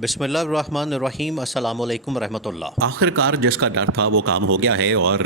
بسم اللہ الرحمن الرحیم، السلام علیکم ورحمۃ اللہ۔ آخر کار جس کا ڈر تھا وہ کام ہو گیا ہے، اور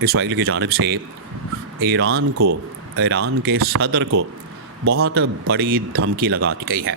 اسرائیل کی جانب سے ایران کے صدر کو بہت بڑی دھمکی لگا دی گئی ہے،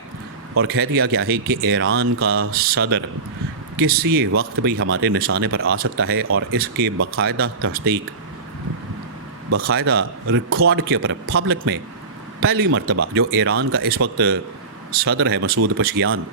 اور کہہ دیا گیا ہے کہ ایران کا صدر کسی وقت بھی ہمارے نشانے پر آ سکتا ہے، اور اس کی باقاعدہ تصدیق باقاعدہ ریکارڈ کے اوپر پبلک میں پہلی مرتبہ جو ایران کا اس وقت صدر ہے مسعود پشکیان،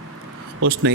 اس نے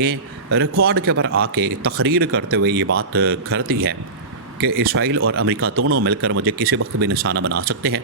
ریکارڈ کے اوپر آ کے تقریر کرتے ہوئے یہ بات کر دی ہے کہ اسرائیل اور امریکہ دونوں مل کر مجھے کسی وقت بھی نشانہ بنا سکتے ہیں،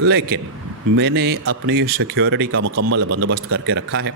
لیکن میں نے اپنی سیکیورٹی کا مکمل بندوبست کر کے رکھا ہے،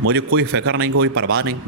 مجھے کوئی فکر نہیں، کوئی پرواہ نہیں،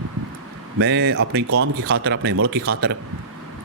میں اپنی قوم کی خاطر، اپنے ملک کی خاطر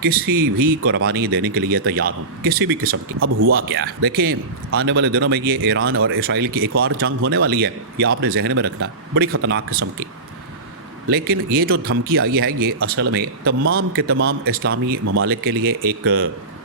کسی بھی قربانی دینے کے لیے تیار ہوں، کسی بھی قسم کی۔ اب ہوا کیا ہے دیکھیں، آنے والے دنوں میں یہ ایران اور اسرائیل کی ایک اور جنگ ہونے والی ہے، یہ آپ نے ذہن میں رکھنا ہے، بڑی خطرناک قسم کی۔ لیکن یہ جو دھمکی آئی ہے، یہ اصل میں تمام کے تمام اسلامی ممالک کے لیے ایک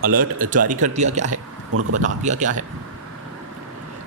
الرٹ جاری کر دیا گیا ہے، ان کو بتا دیا گیا ہے۔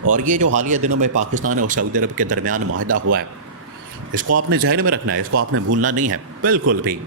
اور یہ جو حالیہ دنوں میں پاکستان اور سعودی عرب کے درمیان معاہدہ ہوا ہے، اس کو آپ نے ذہن میں رکھنا ہے، اس کو آپ نے بھولنا نہیں ہے بالکل بھی،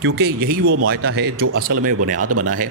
کیونکہ یہی وہ معاہدہ ہے جو اصل میں بنیاد بنا ہے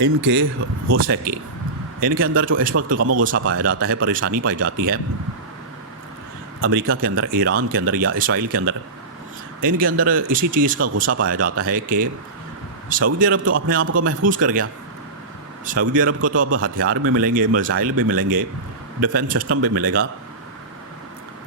ان کے غصے کی، ان کے اندر جو اس وقت غم و غصہ پایا جاتا ہے، پریشانی پائی جاتی ہے امریکہ کے اندر، ایران کے اندر یا اسرائیل کے اندر، ان کے اندر اسی چیز کا غصہ پایا جاتا ہے کہ سعودی عرب تو اپنے آپ کو محفوظ کر گیا، سعودی عرب کو تو اب ہتھیار بھی ملیں گے، میزائل بھی ملیں گے، ڈیفنس سسٹم بھی ملے گا،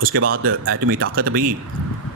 اس کے بعد ایٹمی طاقت بھی،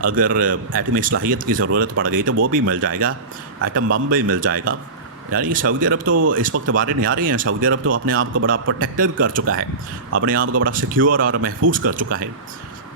اگر ایٹمی صلاحیت کی ضرورت پڑ گئی تو وہ بھی مل جائے گا، ایٹم بم بھی مل جائے گا۔ یعنی سعودی عرب تو اس وقت بارے نہیں آ رہی ہیں، سعودی عرب تو اپنے آپ کو بڑا پروٹیکٹڈ کر چکا ہے، اپنے آپ کو بڑا سیکیور اور محفوظ کر چکا ہے۔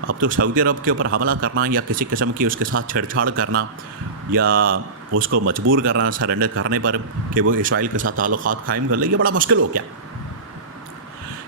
اب تو سعودی عرب کے اوپر حملہ کرنا یا کسی قسم کی اس کے ساتھ چھیڑ چھاڑ کرنا یا اس کو مجبور کرنا سرنڈر کرنے پر کہ وہ اسرائیل کے ساتھ تعلقات قائم کر لے، یہ بڑا مشکل ہو گیا۔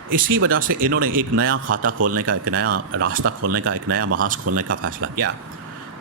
اسی وجہ سے انہوں نے ایک نیا کھاتا کھولنے کا، ایک نیا راستہ کھولنے کا، ایک نیا محاذ کھولنے کا فیصلہ کیا۔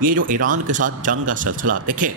یہ جو ایران کے ساتھ جنگ کا سلسلہ دیکھیں،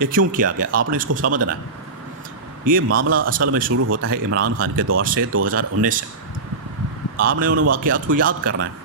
یہ کیوں کیا گیا، آپ نے اس کو سمجھنا ہے۔ یہ معاملہ اصل میں شروع ہوتا ہے عمران خان کے دور سے، 2019 سے۔ آپ نے ان واقعات کو یاد کرنا ہے۔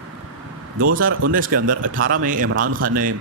2019 کے اندر 18 میں عمران خان نے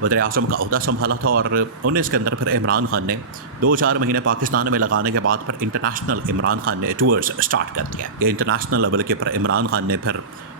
وزیر اعظم کا عہدہ سنبھالا تھا، اور 19 کے اندر پھر عمران خان نے 2-4 مہینے پاکستان میں لگانے کے بعد پھر انٹرنیشنل عمران خان نے ٹورز سٹارٹ کر دیا۔ یہ انٹرنیشنل لیول کے پر عمران خان نے پھر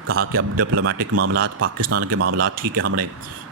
کہا کہ اب ڈپلومیٹک معاملات، پاکستان کے معاملات ٹھیک ہے، ہم نے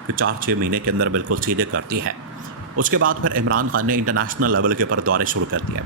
4-6 مہینے کے اندر بالکل سیدھے کر دی ہے۔ اس کے بعد پھر عمران خان نے انٹرنیشنل لیول کے پر دورے شروع کر دیا،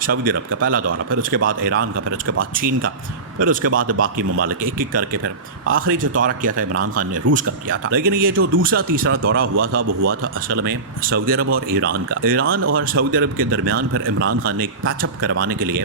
سعودی عرب کا پہلا دورہ، پھر اس کے بعد ایران کا، پھر اس کے بعد چین کا، پھر اس کے بعد باقی ممالک ایک ایک کر کے، پھر آخری جو دورہ کیا تھا عمران خان نے روس کا کیا تھا۔ لیکن یہ جو دوسرا تیسرا دورہ ہوا تھا، وہ ہوا تھا اصل میں سعودی عرب اور ایران کا۔ ایران اور سعودی عرب کے درمیان پھر عمران خان نے ایک پیچ اپ کروانے کے لیے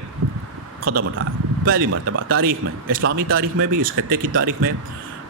قدم اٹھایا، پہلی مرتبہ تاریخ میں، اسلامی تاریخ میں بھی، اس خطے کی تاریخ میں،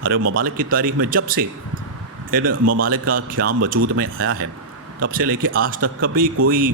عرب ممالک کی تاریخ میں، جب سے ان ممالک کا قیام وجود میں آیا ہے تب سے لے کے آج تک کبھی کوئی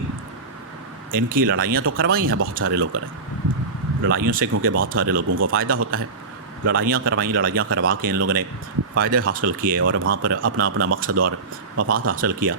ان کی لڑائیاں تو کروائی ہیں بہت سارے لوگوں نے، لڑائیوں سے کیونکہ بہت سارے لوگوں کو فائدہ ہوتا ہے، لڑائیاں کروائیں، لڑائیاں کروا کے ان لوگوں نے فائدے حاصل کیے اور وہاں پر اپنا اپنا مقصد اور مفاد حاصل کیا۔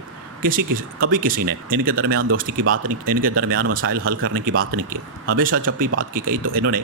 کبھی کسی نے ان کے درمیان دوستی کی بات نہیں، ان کے درمیان مسائل حل کرنے کی بات نہیں کی، ہمیشہ جب بھی بات کی گئی تو انہوں نے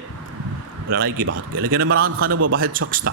لڑائی کی بات کی۔ لیکن عمران خان وہ واحد شخص تھا،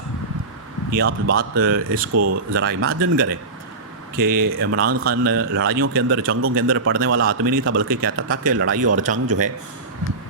یہ آپ بات اس کو ذرا امیجن کریں کہ عمران خان لڑائیوں کے اندر، جنگوں کے اندر پڑنے والا آدمی نہیں تھا، بلکہ کہتا تھا کہ لڑائی اور جنگ جو ہے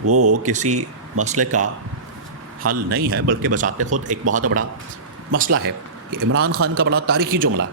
وہ کسی مسئلے کا حل نہیں ہے، بلکہ بذات خود ایک بہت بڑا مسئلہ ہے۔ کہ عمران خان کا بڑا تاریخی جملہ،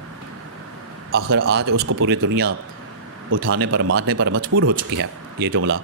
آخر آج اس کو پوری دنیا اٹھانے پر، ماننے پر مجبور ہو چکی ہے یہ جملہ،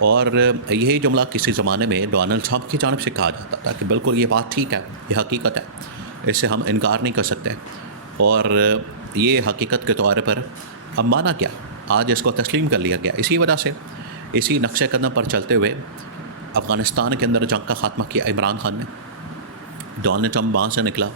اور یہی جملہ کسی زمانے میں ڈونلڈ ٹرمپ کی جانب سے کہا جاتا تھا کہ بالکل یہ بات ٹھیک ہے، یہ حقیقت ہے، اس سے ہم انکار نہیں کر سکتے، اور یہ حقیقت کے طور پر اب مانا گیا، آج اس کو تسلیم کر لیا گیا۔ اسی وجہ سے اسی نقشے قدم پر چلتے ہوئے افغانستان کے اندر جنگ کا خاتمہ کیا عمران خان نے۔ ڈونلڈ ٹرمپ وہاں سے نکلا،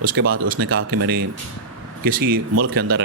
اس کے بعد اس نے کہا کہ میں نے کسی ملک کے اندر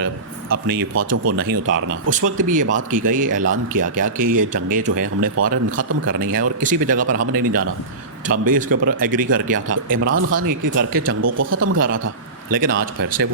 اپنی فوجوں کو نہیں اتارنا۔ اس وقت بھی یہ بات کی گئی، اعلان کیا گیا کہ یہ جنگیں جو ہیں ہم نے فوراً ختم کرنی ہے اور کسی بھی جگہ پر ہم نے نہیں جانا۔ ٹرمپ بھی اس کے اوپر ایگری کر گیا تھا، عمران خان ایک ایک کر کے جنگوں کو ختم کر رہا تھا، لیکن آج پھر سے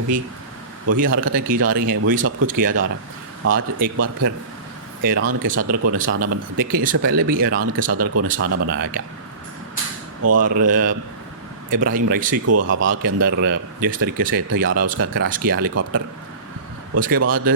وہی حرکتیں کی جا رہی ہیں، وہی سب کچھ کیا جا رہا ہے۔ آج ایک بار پھر ایران کے صدر کو نشانہ بنا، دیکھیں اس سے پہلے بھی ایران کے صدر کو نشانہ بنایا گیا، اور ابراہیم رئیسی کو ہوا کے اندر جس طریقے سے طیارہ اس کا کریش کیا ہیلی کاپٹر، اس کے بعد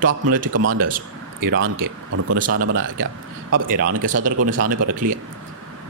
ٹاپ ملٹری کمانڈرز ایران کے، ان کو نشانہ بنایا گیا، اب ایران کے صدر کو نشانے پر رکھ لیا۔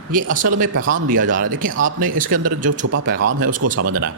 یہ اصل میں پیغام دیا جا رہا ہے۔ دیکھیں آپ نے اس کے اندر جو چھپا پیغام ہے اس کو سمجھنا ہے۔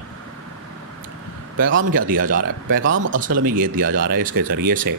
پیغام کیا دیا جا رہا ہے؟ پیغام اصل میں یہ دیا جا رہا ہے اس کے ذریعے سے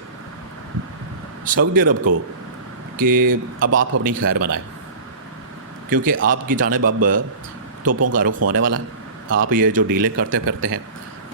سعودی عرب کو کہ اب آپ اپنی خیر بنائیں، کیونکہ آپ کی جانب اب توپوں کا رخ ہونے والا ہے۔ آپ یہ جو ڈیلیں کرتے پھرتے ہیں،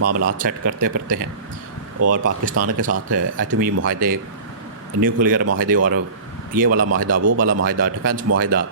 معاملات سیٹ کرتے پھرتے ہیں، اور پاکستان کے ساتھ ایٹمی معاہدے، نیوکلیئر معاہدے، اور یہ والا معاہدہ، وہ والا معاہدہ، ڈیفنس معاہدہ،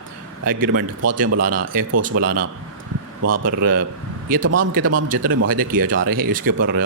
ایگریمنٹ، فوجیں بلانا، ایئر فورس بلانا، وہاں پر یہ تمام کے تمام جتنے معاہدے کیے جا رہے ہیں، اس کے اوپر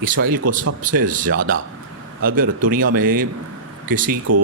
اسرائیل کو سب سے زیادہ، اگر دنیا میں کسی کو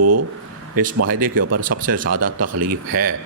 اس معاہدے کے اوپر سب سے زیادہ تکلیف ہے،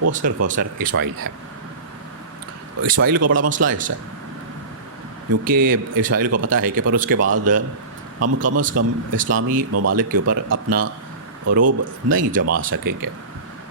وہ صرف اور صرف اسرائیل ہے۔ اسرائیل کو بڑا مسئلہ ہے اس سے، کیونکہ اسرائیل کو پتہ ہے کہ پھر اس کے بعد ہم کم از کم اسلامی ممالک کے اوپر اپنا رعب نہیں جما سکیں گے۔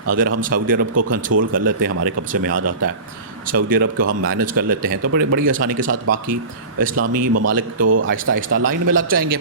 اگر ہم سعودی عرب کو کنٹرول کر لیتے ہیں، ہمارے قبضے میں آ جاتا ہے، سعودی عرب کو ہم مینیج کر لیتے ہیں، تو بڑی آسانی کے ساتھ باقی اسلامی ممالک تو آہستہ آہستہ لائن میں لگ جائیں گے۔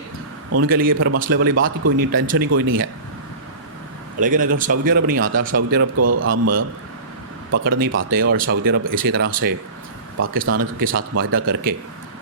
ان کے لیے پھر مسئلے والی بات ہی کوئی نہیں، ٹینشن ہی کوئی نہیں ہے۔ لیکن اگر سعودی عرب نہیں آتا، سعودی عرب کو ہم پکڑ نہیں پاتے، اور سعودی عرب اسی طرح سے پاکستان کے ساتھ معاہدہ کر کے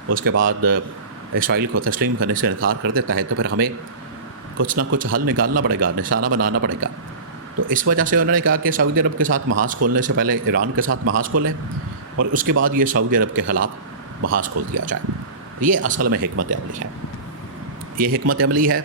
اس کے بعد اسرائیل کو تسلیم کرنے سے انکار کر دیتا ہے، تو پھر ہمیں کچھ نہ کچھ حل نکالنا پڑے گا، نشانہ بنانا پڑے گا۔ تو اس وجہ سے انہوں نے کہا کہ سعودی عرب کے ساتھ محاذ کھولنے سے پہلے ایران کے ساتھ محاذ کھولیں، اور اس کے بعد یہ سعودی عرب کے خلاف محاذ کھول دیا جائے۔ یہ اصل میں حکمت عملی ہے۔ یہ حکمت عملی ہے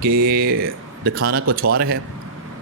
کہ دکھانا کچھ اور ہے،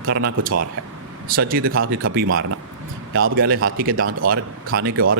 کرنا کچھ اور ہے۔ سچی دکھا کے کھپی مارنا، آپ گلے ہاتھی کے دانت اور، کھانے کے اور،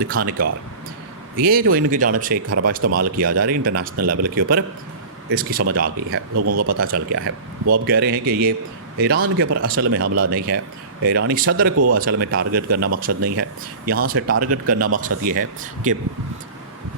دکھانے کے اور۔ یہ جو ان کی جانب سے ایک حربہ استعمال کیا جا رہا ہے انٹرنیشنل لیول کے اوپر، اس کی سمجھ آ گئی ہے، لوگوں کو پتہ چل گیا ہے۔ وہ اب کہہ رہے ہیں کہ یہ ایران کے اوپر اصل میں حملہ نہیں ہے، ایرانی صدر کو اصل میں ٹارگٹ کرنا مقصد نہیں ہے، یہاں سے ٹارگٹ کرنا مقصد یہ ہے کہ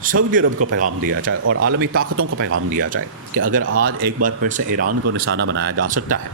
سعودی عرب کو پیغام دیا جائے اور عالمی طاقتوں کو پیغام دیا جائے کہ اگر آج ایک بار پھر سے ایران کو نشانہ بنایا جا سکتا ہے،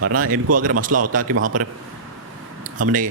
ورنہ ان کو اگر مسئلہ ہوتا کہ وہاں پر ہم نے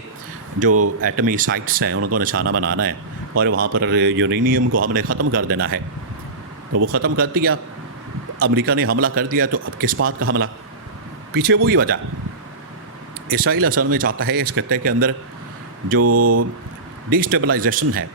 جو ایٹمی سائٹس ہیں ان کو نشانہ بنانا ہے اور وہاں پر یورینیم کو ہم نے ختم کر دینا ہے، تو وہ ختم کر دیا، امریکہ نے حملہ کر دیا، تو اب کس بات کا حملہ؟ پیچھے وہی وجہ۔ اسرائیل اصل میں چاہتا ہے اس خطے کے اندر جو ڈیسٹیبلائزیشن ہے،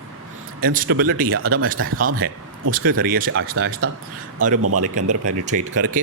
انسٹیبلٹی ہے، عدم استحکام ہے، اس کے ذریعے سے آہستہ آہستہ عرب ممالک کے اندر پینیٹریٹ کر کے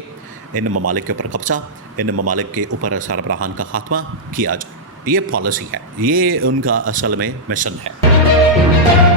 ان ممالک کے اوپر قبضہ، ان ممالک کے اوپر سربراہان کا خاتمہ کیا جائے۔ یہ پالیسی ہے، یہ ان کا اصل میں مشن ہے۔